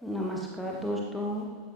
नमस्कार दोस्तों,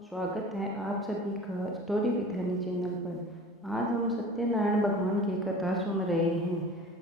स्वागत है आप सभी का स्टोरी विद हनी चैनल पर। आज हम सत्यनारायण भगवान की कथा सुन रहे हैं।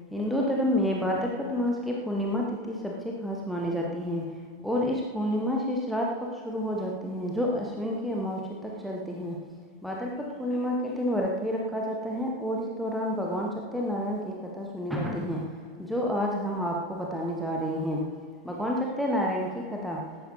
हिंदू धर्म में भाद्रपद मास की पूर्णिमा तिथि सबसे खास मानी जाती है और इस पूर्णिमा से श्राद्ध पक्ष शुरू हो जाते हैं जो अश्विन की अमावस्या तक चलते हैं। भाद्रपद पूर्णिमा के दिन व्रत भी रखा जाता है और इस दौरान भगवान सत्यनारायण की कथा सुनी जाती है, जो आज हम आपको बताने जा रहे हैं। भगवान सत्यनारायण की कथा।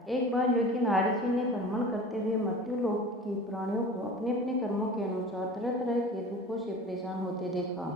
एक बार योगी नारद जी ने भ्रमण करते हुए मृत्यु लोक के प्राणियों को अपने अपने कर्मों के अनुसार तरह तरह के दुखों से परेशान होते देखा।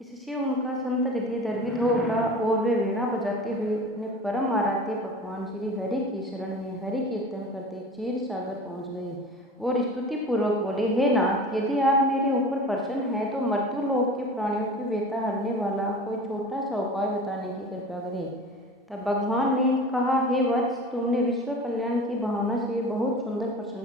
इससे उनका संत हृदय द्रवित हो उठा और वे वीणा बजाते हुए अपने परम आराध्य भगवान श्री हरि की शरण में हरि कीर्तन करते क्षीर सागर पहुँच गए और स्तुति पूर्वक बोले, हे नाथ, यदि आप मेरे ऊपर प्रसन्न हैं तो मृत्यु लोक के प्राणियों की व्यथा हरने वाला कोई छोटा सा उपाय बताने की कृपा करें। तब भगवान ने कहा, हे वत्स, तुमने विश्व कल्याण की भावना से बहुत सुंदर प्रश्न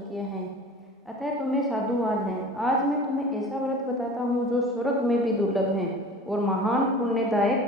किया है, अतः तुम्हें साधुवाद है। आज मैं तुम्हें ऐसा व्रत बताता हूँ जो स्वर्ग में भी दुर्लभ है और महान पुण्यदायक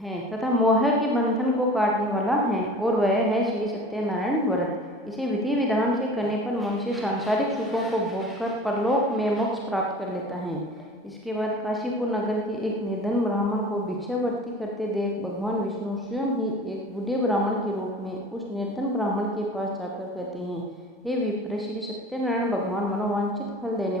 है तथा मोह के बंधन को काटने वाला है, और वह है श्री सत्यनारायण व्रत। इसे विधि विधान से करने पर मनुष्य सांसारिक सुखों को भोगकर परलोक में मोक्ष प्राप्त कर लेता है। इसके बाद काशीपुर नगर के एक निर्धन ब्राह्मण को भिक्षावृत्ति करते देख भगवान विष्णु स्वयं ही एक बूढ़े ब्राह्मण के रूप में उस निर्धन ब्राह्मण के पास जाकर कहते हैं, हे विप्र, श्री सत्यनारायण भगवान मनोवांछित फल देने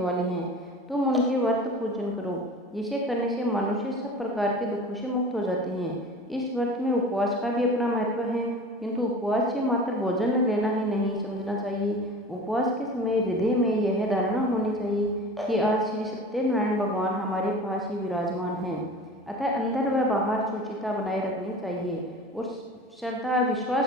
वाले हैं, तुम उनके व्रत पूजन करो, जिसे करने से मनुष्य सब प्रकार के दुखों से मुक्त हो जाते हैं। इस व्रत में उपवास का भी अपना महत्व है, किंतु उपवास से मात्र भोजन लेना ही नहीं समझना चाहिए। उपवास के समय हृदय में यह धारणा होनी चाहिए कि आज श्री सत्यनारायण भगवान हमारे पास ही विराजमान हैं, अतः अंदर व बाहर शुचिता बनाए रखनी चाहिए और श्रद्धा विश्वास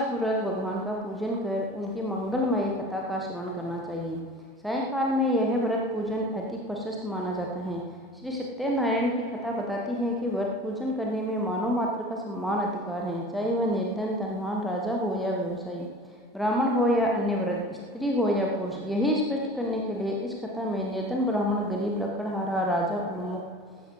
पूर्वक भगवान का पूजन कर उनकी मंगलमय कथा का श्रवण करना चाहिए। सायंकाल में यह व्रत पूजन अधिक प्रशस्त माना जाता है। श्री सत्यनारायण की कथा बताती है कि व्रत पूजन करने में मानव मात्र का समान अधिकार है, चाहे वह निर्धन, धनवान, राजा हो या व्यवसायी, ब्राह्मण हो या अन्य वर्ग, स्त्री हो या पुरुष। यही स्पष्ट करने के लिए इस कथा में निर्धन ब्राह्मण, गरीब लकड़हारा, राजा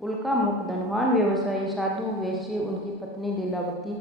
उल्कामुख, धनवान व्यवसायी, साधु वैश्य, उनकी पत्नी लीलावती,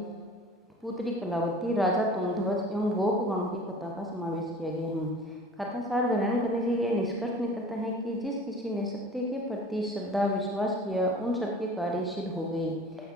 पुत्री कलावती, राजा तुंगध्वज एवं गोपगणों की कथा का समावेश किया गया है। कथा सार ग्रहण करने से यह निष्कर्ष निकलता है कि जिस किसी ने सत्य के प्रति श्रद्धा विश्वास किया, उन सबके कार्य सिद्ध हो गए।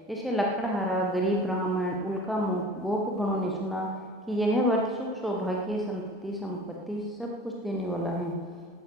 जैसे लकड़हारा, गरीब ब्राह्मण, उल्कामुख, गोपगणों ने सुना कि यह व्रत सुख, सौभाग्य, संतति, संपत्ति सब कुछ देने वाला है,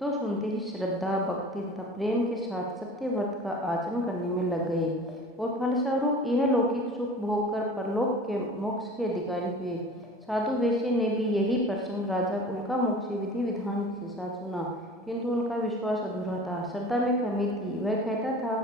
तो सुनते ही श्रद्धा, भक्ति तथा प्रेम के साथ सत्य व्रत का आचरण करने में लग गए और फलस्वरूप यह लौकिक सुख भोग कर परलोक के मोक्ष के अधिकारी हुए। साधु वैश्य ने भी यही प्रसंग राजा उल्कामुख से विधि विधान के साथ सुना, किंतु उनका विश्वास अधूरा था, श्रद्धा में कमी थी। वह कहता था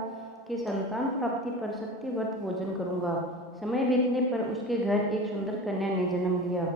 कि संतान प्राप्ति पर सत्य व्रत भोजन करूंगा। समय बीतने पर उसके घर एक सुंदर कन्या ने जन्म लिया।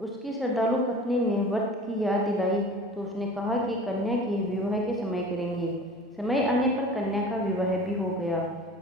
उसकी श्रद्धालु पत्नी ने व्रत की याद दिलाई तो उसने कहा कि कन्या के विवाह के समय करेंगे। समय आने पर कन्या का विवाह भी हो गया,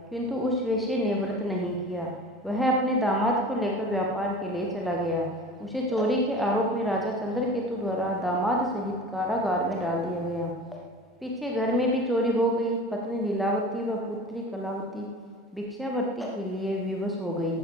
किंतु उस वैश्य ने व्रत नहीं किया। वह अपने दामाद को लेकर व्यापार के लिए चला गया। उसे चोरी के आरोप में राजा चंद्रकेतु द्वारा दामाद सहित कारागार में डाल दिया गया। पीछे घर में भी चोरी हो गई। पत्नी लीलावती व पुत्री कलावती भिक्षावृत्ति के लिए विवश हो गई।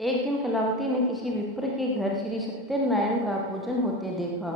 एक दिन कलावती ने किसी विप्र के घर श्री सत्यनारायण का पूजन होते देखा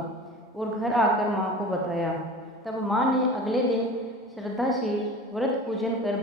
और घर आकर माँ को बताया। तब माँ ने अगले दिन श्रद्धा से व्रत पूजन कर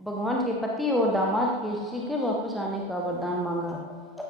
भगवान के पति और दामाद के शीघ्र वापस आने का वरदान मांगा।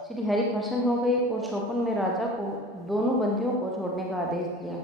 श्री हरि प्रसन्न हो गए और शोपन में राजा को दोनों बंदियों को छोड़ने का आदेश दिया।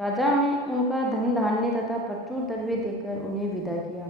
राजा ने उनका धन धान्य तथा प्रचुर द्रव्य देकर उन्हें विदा किया।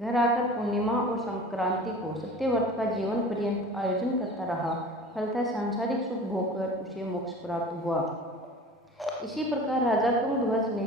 घर आकर पूर्णिमा और संक्रांति को सत्यव्रत का जीवन पर्यंत आयोजन करता रहा। फलतः सांसारिक सुख भोगकर उसे मोक्ष प्राप्त हुआ। इसी प्रकार राजा तुंगध्वज ने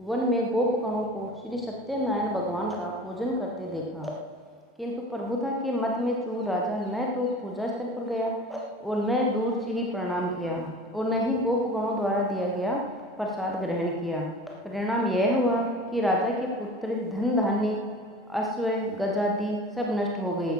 वन में गोपगणों को श्री सत्यनारायण भगवान का पूजन करते देखा, किंतु प्रभुता के मद में चूर राजा न तो पूजा स्थल पर गया और न दूर से ही प्रणाम किया और न ही गोपगणों द्वारा दिया गया प्रसाद ग्रहण किया। परिणाम यह हुआ कि राजा के पुत्र, धन धान्य, अश्व, गजादि सब नष्ट हो गए।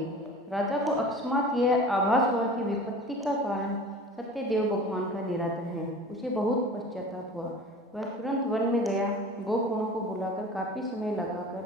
राजा को अकस्मात यह आभास हुआ कि विपत्ति का कारण सत्यदेव भगवान का निरादर है। उसे बहुत पश्चाताप हुआ। वह तुरंत वन में गया, गोपगणों को बुलाकर काफी समय लगाकर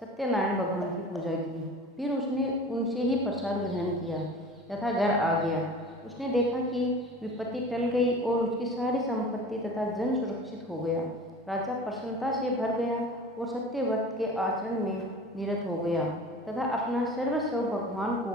सत्यनारायण भगवान की पूजा की। फिर उसने उनसे ही प्रसाद ग्रहण किया। तथा घर आ गया। उसने देखा कि विपत्ति टल गई और उसकी सारी संपत्ति तथा जन सुरक्षित हो गया। राजा प्रसन्नता से भर गया और सत्यव्रत के आचरण में निरत हो गया तथा अपना सर्वस्व भगवान को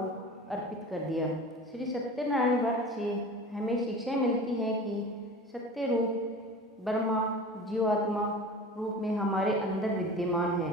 अर्पित कर दिया। श्री सत्यनारायण व्रत से हमें शिक्षा मिलती है कि सत्य रूप ब्रह्मा जीवात्मा रूप में हमारे अंदर विद्यमान है।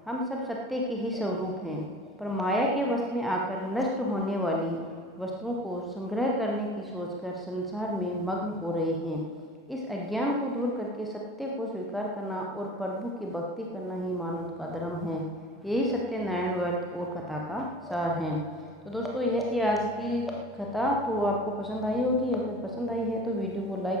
हम सब सत्य के ही स्वरूप हैं, पर माया के वश में आकर नष्ट होने वाली वस्तुओं को संग्रह करने की सोचकर संसार में मग्न हो रहे हैं। इस अज्ञान को दूर करके सत्य को स्वीकार करना और प्रभु की भक्ति करना ही मानव का धर्म है। यही सत्यनारायण व्रत और कथा का सार है। तो दोस्तों, यह थी आज की कथा। तो आपको पसंद आई होगी। अगर पसंद आई है तो वीडियो को लाइक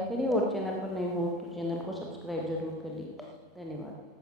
करिए और चैनल पर नए हो तो चैनल को सब्सक्राइब जरूर करिए। धन्यवाद।